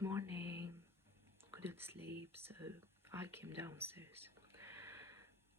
Good morning. Couldn't sleep, so I came downstairs.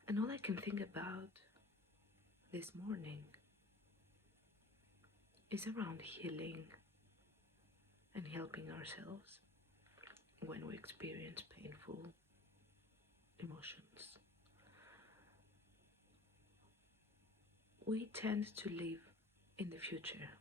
And all I can think about this morning is around healing and helping ourselves when we experience painful emotions. We tend to live in the future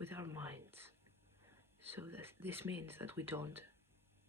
with our minds, so that this means that we don't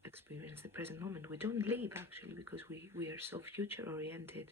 experience the present moment. We don't live actually because we are so future oriented.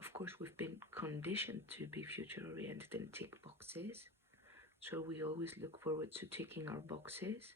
Of course, we've been conditioned to be future oriented and tick boxes, so we always look forward to ticking our boxes.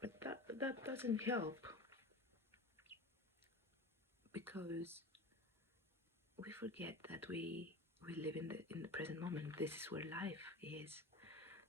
But that doesn't help, because we forget that we live in the present moment. This is where life is.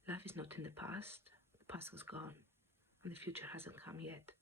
Life is not in the past. The past has gone, and the future hasn't come yet.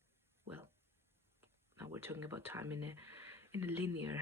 Well, now we're talking about time in a linear,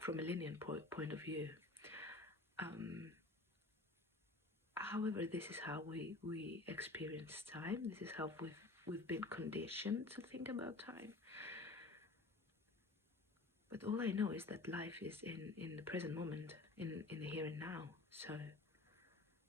from a linear point of view. However, this is how we experience time. This is how we've been conditioned to think about time. But all I know is that life is in the present moment, in the here and now. So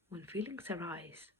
when feelings arise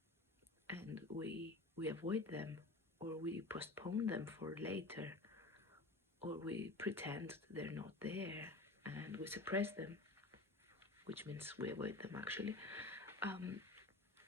and we avoid them, or we postpone them for later, or we pretend they're not there and we suppress them, which means we avoid them actually,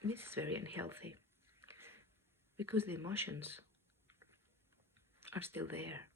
this is very unhealthy, because the emotions are still there,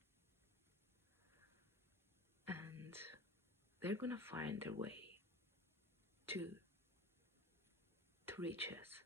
and they're gonna find their way to reach us.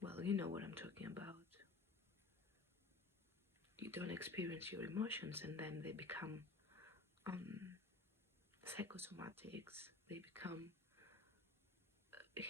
Well, you know what I'm talking about. You don't experience your emotions, and then they become psychosomatics, they become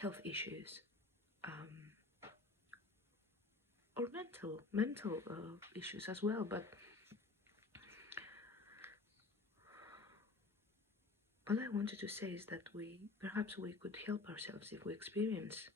health issues, or mental issues as well. But all I wanted to say is that perhaps we could help ourselves if we experience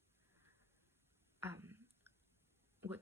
what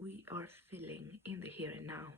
we are feeling in the here and now.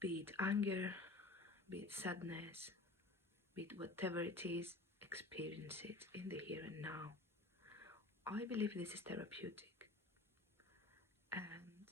Be it anger, be it sadness, be it whatever it is, experience it in the here and now. I believe this is therapeutic, and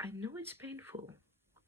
I know it's painful,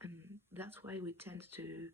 and that's why we tend to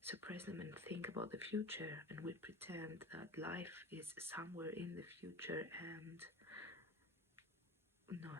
suppress them and think about the future, and we pretend that life is somewhere in the future, and no.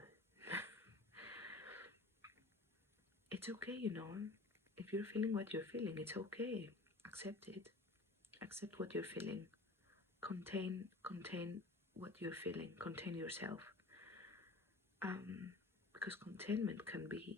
It's okay, you know. If you're feeling what you're feeling, it's okay. Accept it. Accept what you're feeling. Contain what you're feeling. Contain yourself. Because containment can be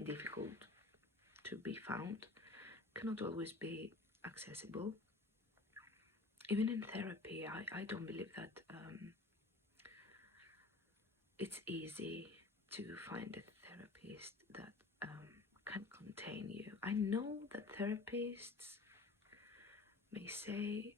difficult to be found. Cannot always be accessible. Even in therapy, I don't believe that it's easy to find a therapist that can contain you. I know that therapists may say,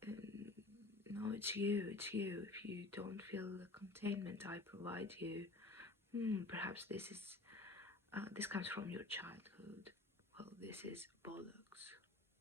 no, it's you. If you don't feel the containment I provide you, perhaps this comes from your childhood. Well, this is bollocks,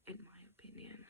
in my opinion.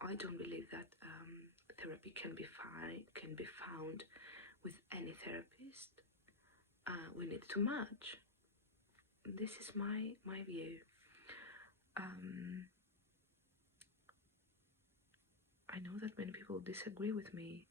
I don't believe that therapy can be found with any therapist. We need to match. This is my view. I know that many people disagree with me,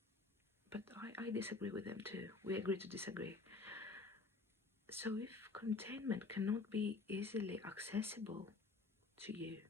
but I disagree with them too. We agree to disagree. So if containment cannot be easily accessible to you,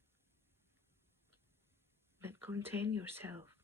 then contain yourself.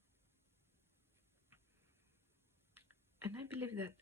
And I believe that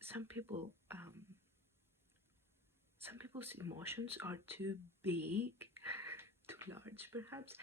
some people's emotions are too big, too large perhaps,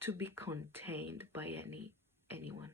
to be contained by anyone.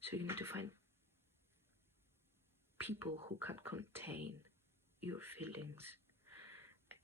So you need to find people who can contain your feelings,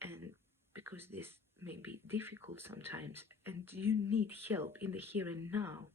and because this may be difficult sometimes and you need help in the here and now,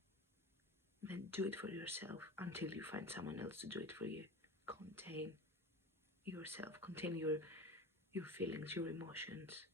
then do it for yourself until you find someone else to do it for you. Contain yourself, contain your feelings, your emotions.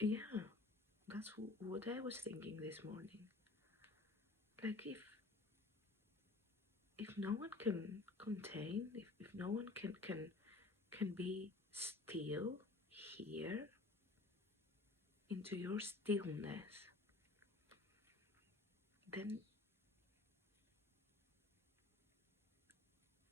Yeah, that's what I was thinking this morning. Like if no one can contain, if no one can be still here into your stillness, then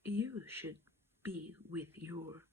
you should be with your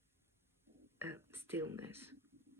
stillness.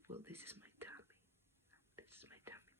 Well, this is my tummy. This is my tummy.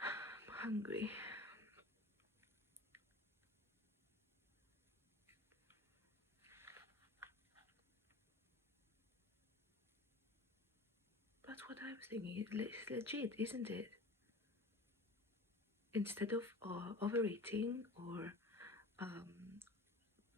I'm hungry. That's what I was thinking. It's legit, isn't it? Instead of overeating or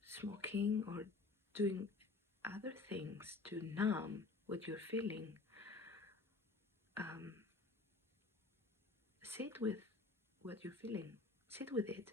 smoking or doing other things to numb what you're feeling, sit with what you're feeling. Sit with it.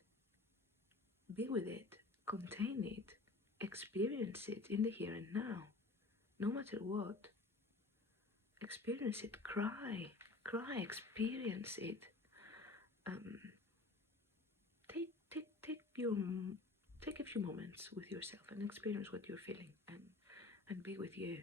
Be with it. Contain it. Experience it in the here and now. No matter what. Experience it. Cry. Cry. Experience it. Take a few moments with yourself and experience what you're feeling and be with you.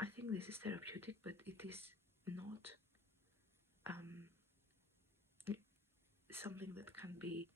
I think this is therapeutic, but it is not something that can be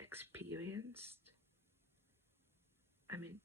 experienced. I mean,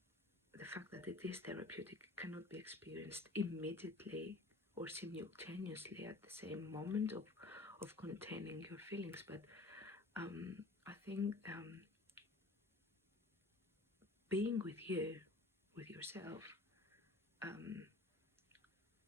the fact that it is therapeutic cannot be experienced immediately or simultaneously at the same moment of containing your feelings, but I think being with you, with yourself,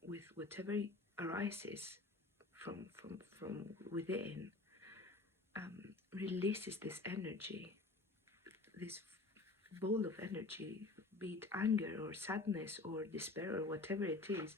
with whatever arises from within, releases this energy, this ball of energy, be it anger or sadness or despair or whatever it is,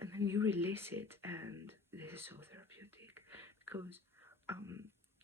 and then you release it, and this is so therapeutic because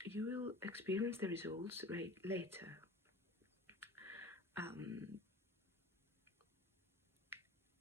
you will experience the results later.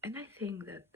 And I think that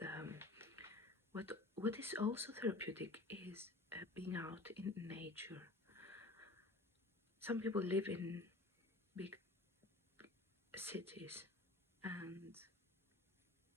what is also therapeutic is being out in nature. Some people live in big cities and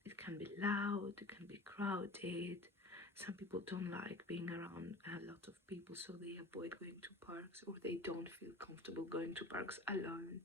it can be loud, it can be crowded. Some people don't like being around a lot of people, so they avoid going to parks, or they don't feel comfortable going to parks alone.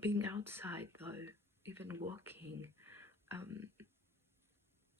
Being outside though, even walking,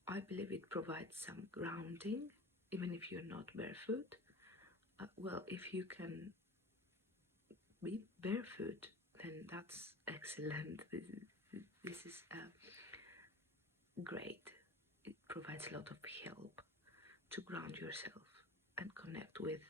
I believe it provides some grounding, even if you're not barefoot. Well, if you can be barefoot, then that's excellent. This is great. It provides a lot of help to ground yourself and connect with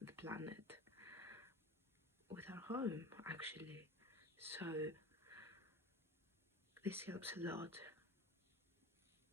the planet, with our home actually. So this helps a lot.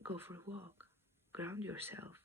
Go for a walk, ground yourself,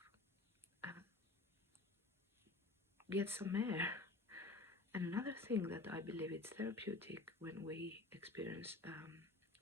get some air. And another thing that I believe is therapeutic when we experience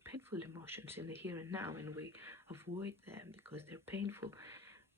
painful emotions in the here and now and we avoid them because they're painful,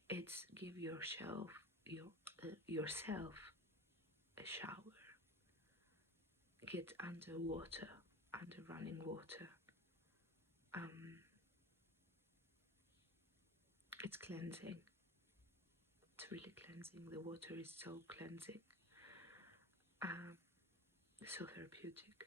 it's give yourself a shower. Get under water, under running water. It's cleansing. It's really cleansing. The water is so cleansing. So therapeutic.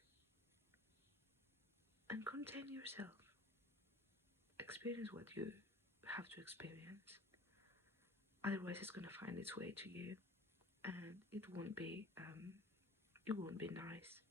And contain yourself. Experience what you have to experience. Otherwise, it's going to find its way to you, and it won't be nice.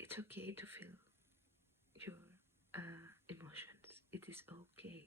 It's okay to feel your emotions. It is okay.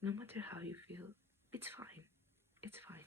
No matter how you feel, it's fine. It's fine.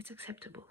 it's acceptable.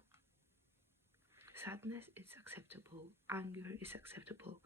Sadness is acceptable. Anger is acceptable.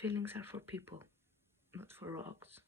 Feelings are for people, not for rocks.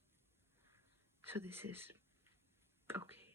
So this is okay.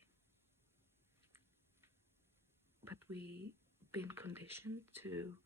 But we've been conditioned to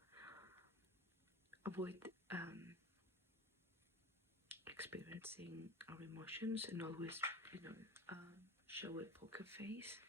avoid experiencing our emotions and always, show a poker face.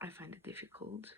I find it difficult.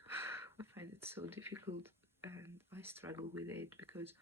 I find it so difficult, and I struggle with it because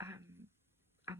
I'm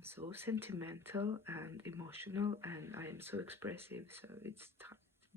so sentimental and emotional, and I am so expressive. So it's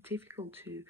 difficult to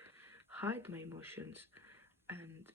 hide my emotions, and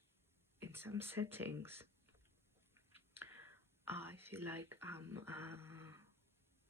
in some settings, I feel like I'm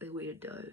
a weirdo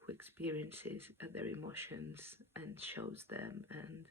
who experiences their emotions and shows them, and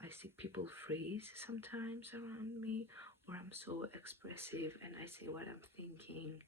I see people freeze sometimes around me, or I'm so expressive and I say what I'm thinking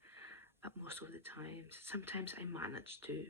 most of the times. Sometimes I manage to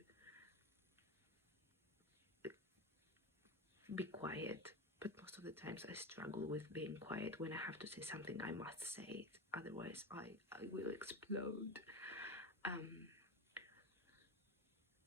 be quiet, but most of the times I struggle with being quiet. When I have to say something, I must say it, otherwise I will explode.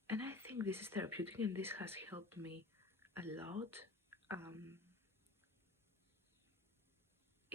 And I think this is therapeutic, and this has helped me a lot.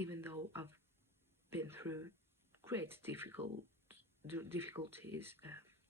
Even though I've been through great difficulties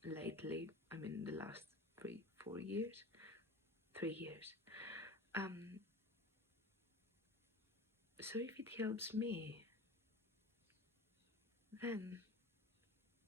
lately. I mean, the last 3 years. So if it helps me, then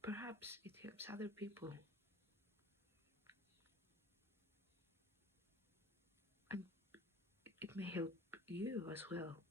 perhaps it helps other people. And it may help you as well.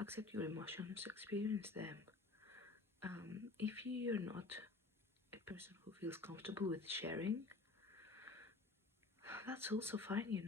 Accept your emotions, experience them. If you're not a person who feels comfortable with sharing, that's also fine,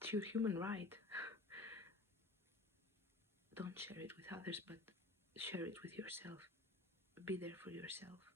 It's your human right. Don't share it with others, but share it with yourself. Be there for yourself.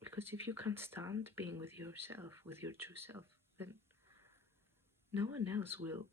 Because if you can't stand being with yourself, with your true self, then no one else will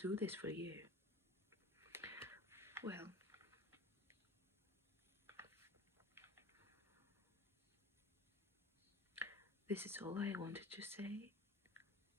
do this for you. Well, this is all I wanted to say.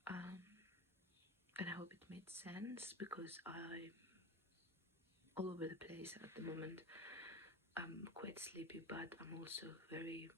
And I hope it made sense, because I'm all over the place at the moment. I'm quite sleepy, but I'm also very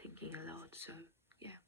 thinking a lot. So yeah.